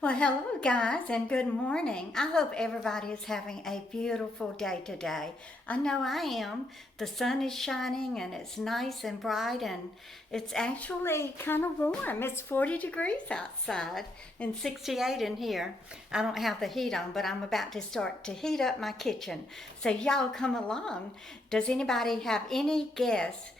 Well, hello, guys, and good morning. I hope everybody is having a beautiful day today. I know I am. The sun is shining and it's nice and bright, and it's actually kind of warm. It's 40 degrees outside and 68 in here. I don't have the heat on, but I'm about to start to heat up my kitchen. So, y'all come along. Does anybody have any guess,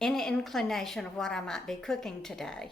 any inclination of what I might be cooking today?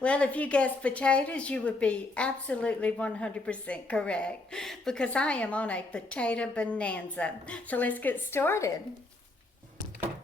Well, if you guessed potatoes, you would be absolutely 100% correct because I am on a potato bonanza. So let's get started.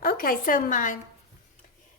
Okay, so my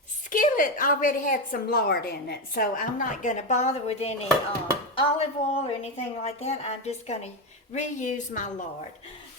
skillet already had some lard in it, so I'm not going to bother with any olive oil or anything like that. I'm just going to reuse my lard.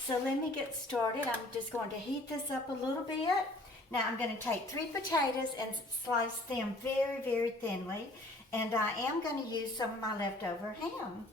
So let me get started. I'm just going to heat this up a little bit. Now I'm going to take 3 potatoes and slice them very, very thinly. And I am going to use some of my leftover ham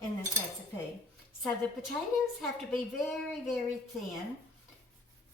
in this recipe. So the potatoes have to be very, very thin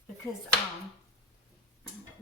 because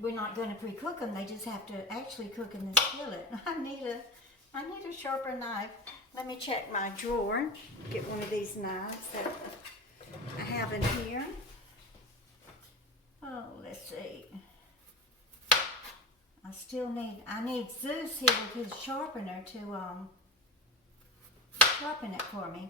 we're not going to pre-cook them. They just have to actually cook in the skillet. I need a sharper knife. Let me check my drawer. Get one of these knives that I have in here. Oh, let's see. I need Zeus here with his sharpener to sharpen it for me.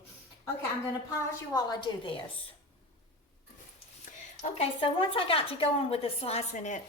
Okay, I'm going to pause you while I do this. Okay, so once I got to going with the slicing it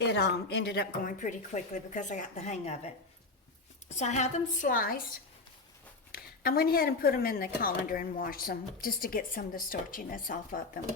ended up going pretty quickly because I got the hang of it. So I have them sliced. I went ahead and put them in the colander and washed them just to get some of the starchiness off of them.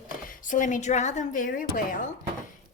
So let me dry them very well,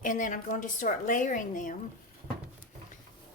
and then I'm going to start layering them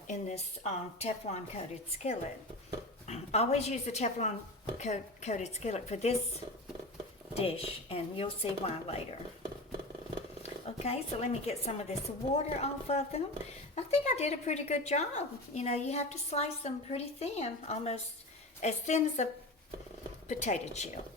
in this Teflon coated skillet. Always use the Teflon coated skillet for this dish, and you'll see why later. Okay, so let me get some of this water off of them. I think I did a pretty good job. You know, you have to slice them pretty thin, almost as thin as a potato chip.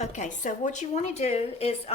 Okay, so what you want to do is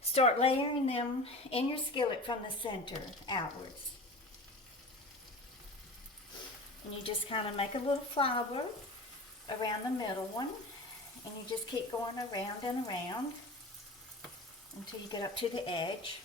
start layering them in your skillet from the center outwards. And you just kind of make a little flower around the middle one. And you just keep going around and around until you get up to the edge.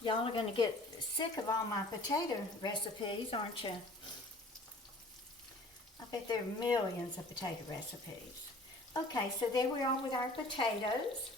Y'all are going to get sick of all my potato recipes, aren't you? I bet there are millions of potato recipes. Okay, so there we are with our potatoes.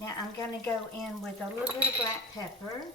Now I'm going to go in with a little bit of black pepper.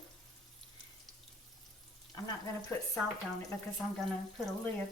I'm not going to put salt on it because I'm going to put a little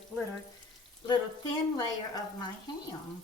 thin layer of my ham.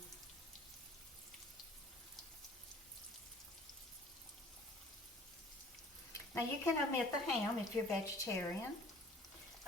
Now you can omit the ham if you're vegetarian.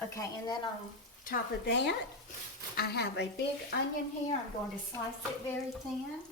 Okay, and then on top of that, I have a big onion here. I'm going to slice it very thin.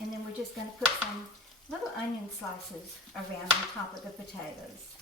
And then we're just going to put some little onion slices around the top of the potatoes.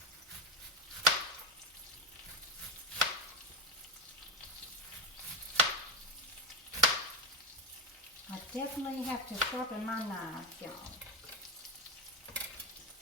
I definitely have to sharpen my knife, y'all.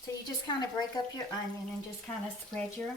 So you just kind of break up your onion and just kind of spread your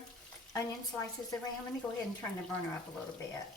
onion slices around. Let me go ahead and turn the burner up a little bit.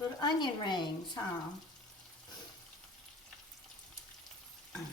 Little onion rings, huh? Oh,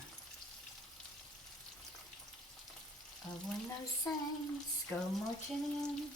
when those saints go marching in.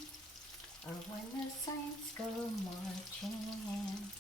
Oh, when the saints go marching in.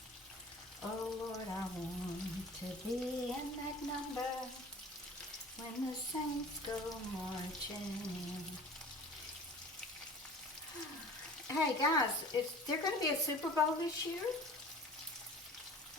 Oh, Lord, I want to be in that number when the saints go marching in. Hey, guys, is there going to be a Super Bowl this year?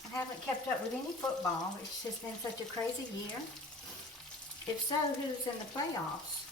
I haven't kept up with any football. It's just been such a crazy year. If so, who's in the playoffs?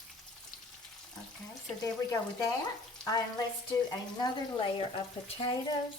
Okay, so there we go with that. And let's do another layer of potatoes.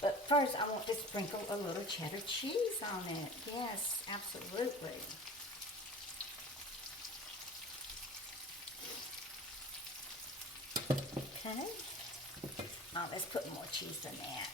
But first, I want to sprinkle a little cheddar cheese on it. Yes, absolutely. Okay. Oh, let's put more cheese in that.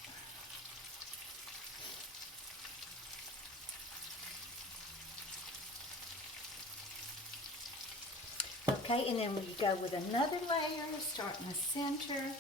Okay, and then we go with another layer, start in the center,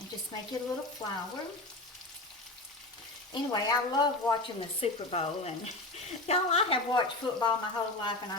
and just make it a little flour. Anyway, I love watching the Super Bowl, and y'all, I have watched football my whole life, and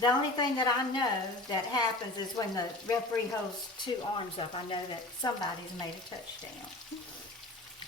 the only thing that I know that happens is when the referee holds two arms up, I know that somebody's made a touchdown.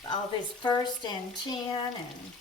All this 1st and 10, and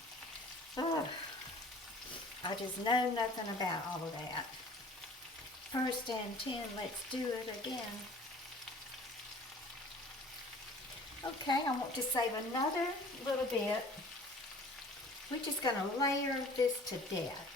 I just know nothing about all of that. 1st and 10, let's do it again. Okay, I want to save another little bit. We're just going to layer this to death.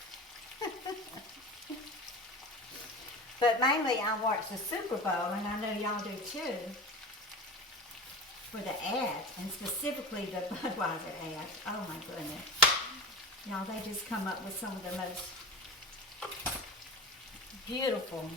But mainly I watch the Super Bowl, and I know y'all do too, for the ads, and specifically the Budweiser ads. Oh my goodness. Y'all, they just come up with some of the most beautiful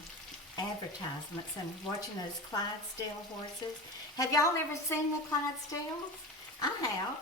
advertisements, and watching those Clydesdale horses. Have y'all ever seen the Clydesdales? I have.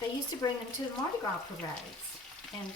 They used to bring them to the Mardi Gras parades, and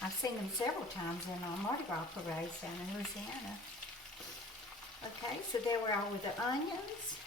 I've seen them several times in Mardi Gras parades down in Louisiana. Okay, so there we are with the onions.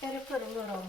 Better put a little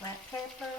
black pepper.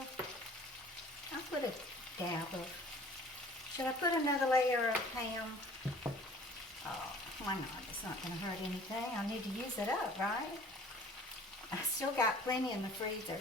I'll put a dab of. Should I put another layer of ham? Oh, why not? It's not going to hurt anything. I need to use it up, right? I still got plenty in the freezer.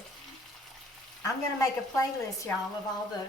I'm going to make a playlist, y'all, of all the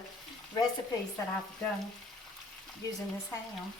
recipes that I've done using this ham.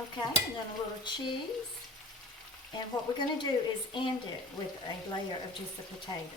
Okay, and then a little cheese. And what we're going to do is end it with a layer of just the potatoes.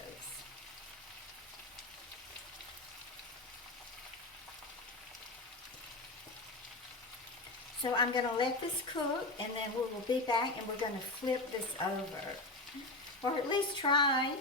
So I'm going to let this cook, and then we will be back, and we're going to flip this over. Or at least try.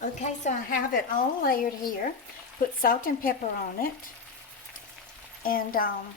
Okay, so I have it all layered here. Put salt and pepper on it. And I'm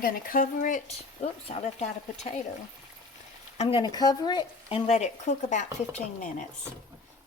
going to cover it. Oops, I left out a potato. I'm going to cover it and let it cook about 15 minutes.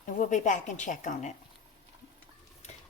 And we'll be back and check on it.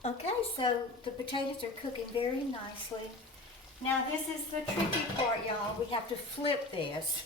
Okay, so the potatoes are cooking very nicely. Now this is the tricky part, y'all. We have to flip this.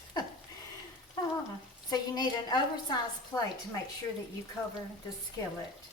So you need an oversized plate to make sure that you cover the skillet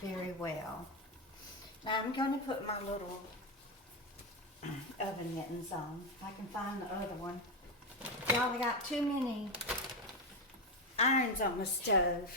very well. Now I'm going to put my little oven mittens on. If I can find the other one. Y'all, I got too many irons on the stove.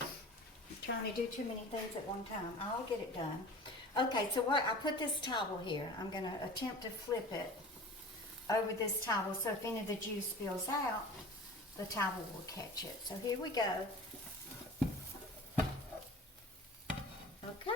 I'm trying to do too many things at one time. I'll get it done. Okay, so I put this towel here. I'm going to attempt to flip it over this towel, so if any of the juice spills out, the towel will catch it. So here we go. Okay.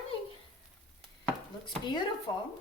Looks beautiful.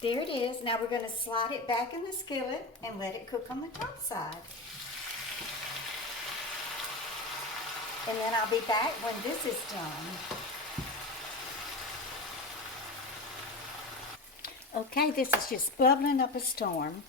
There it is. Now we're going to slide it back in the skillet and let it cook on the top side. And then I'll be back when this is done. Okay, this is just bubbling up a storm.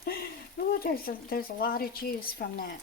Ooh, there's a lot of juice from that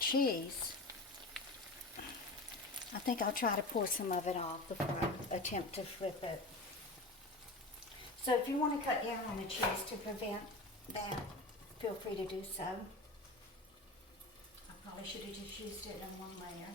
cheese. I think I'll try to pour some of it off before I attempt to flip it. So if you want to cut down on the cheese to prevent that, feel free to do so. I probably should have just used it in one layer.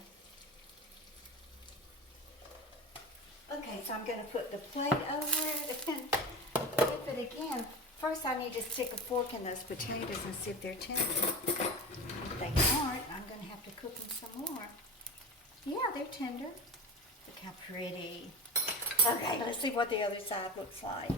Okay, so I'm going to put the plate over it and flip it again. First, I need to stick a fork in those potatoes and see if they're tender. If they aren't, I'm going to have to cook them some more. Yeah, they're tender. Look how pretty. Okay, let's see what the other side looks like.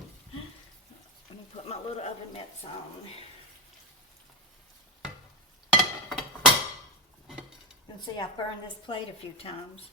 Let me put my little oven mitts on. You can see I've burned this plate a few times.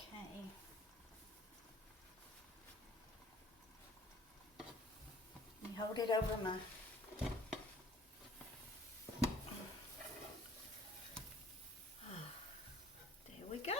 Okay. hold it over my... There we go.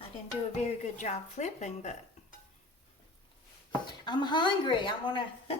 I didn't do a very good job flipping, but I'm hungry. I want to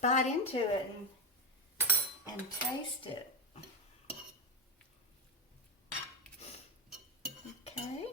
bite into it and taste it. Okay.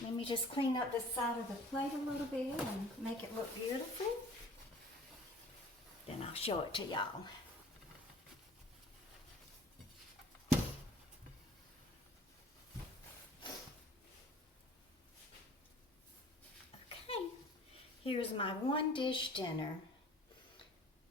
Let me just clean up the side of the plate a little bit and make it look beautiful. Then I'll show it to y'all. Okay, here's my one dish dinner.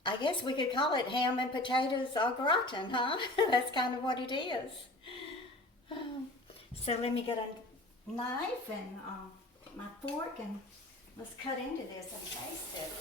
I guess we could call it ham and potatoes au gratin, huh? That's kind of what it is. So let me get a knife and my fork and let's cut into this and taste it.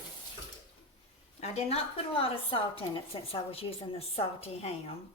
I did not put a lot of salt in it since I was using the salty ham.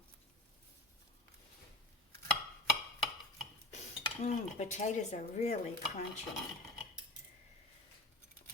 The potatoes are really crunchy.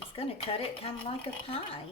It's going to cut it kind of like a pie.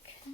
Okay.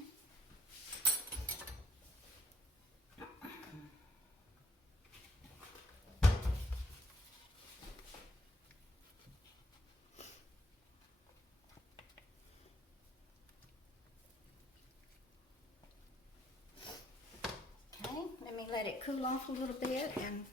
Let me let it cool off a little bit and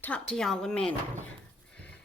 talk to y'all a minute.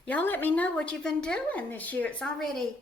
Y'all let me know what you've been doing this year. It's already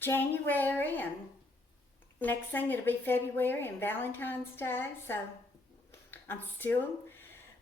January and next thing it'll be February and Valentine's Day. So I'm still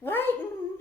waiting.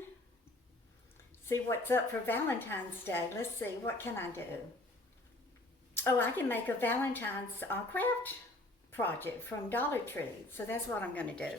See what's up for Valentine's Day. Let's see, what can I do? Oh, I can make a Valentine's craft project from Dollar Tree. So that's what I'm going to do.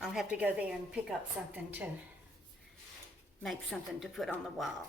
I'll have to go there and pick up something to make something to put on the wall.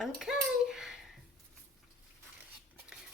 Okay.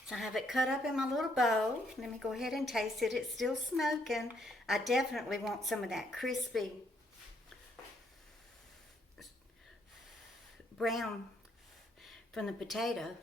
So I have it cut up in my little bowl. Let me go ahead and taste it. It's still smoking. I definitely want some of that crispy brown from the potato.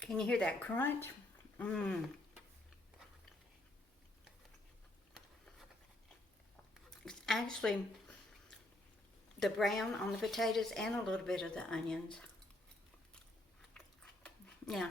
Can you hear that crunch? It's actually the brown on the potatoes and a little bit of the onions. Yeah,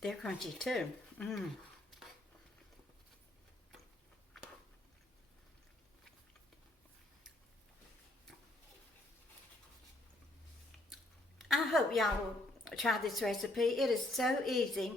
they're crunchy too. I hope y'all will try this recipe. It is so easy.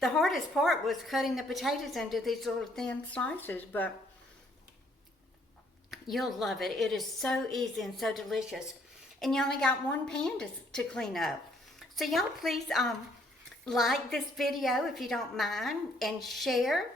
The hardest part was cutting the potatoes into these little thin slices, but you'll love it. It is so easy and so delicious. And you only got one pan to clean up. So y'all please like this video if you don't mind and share.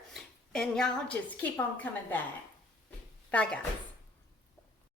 And y'all just keep on coming back. Bye guys.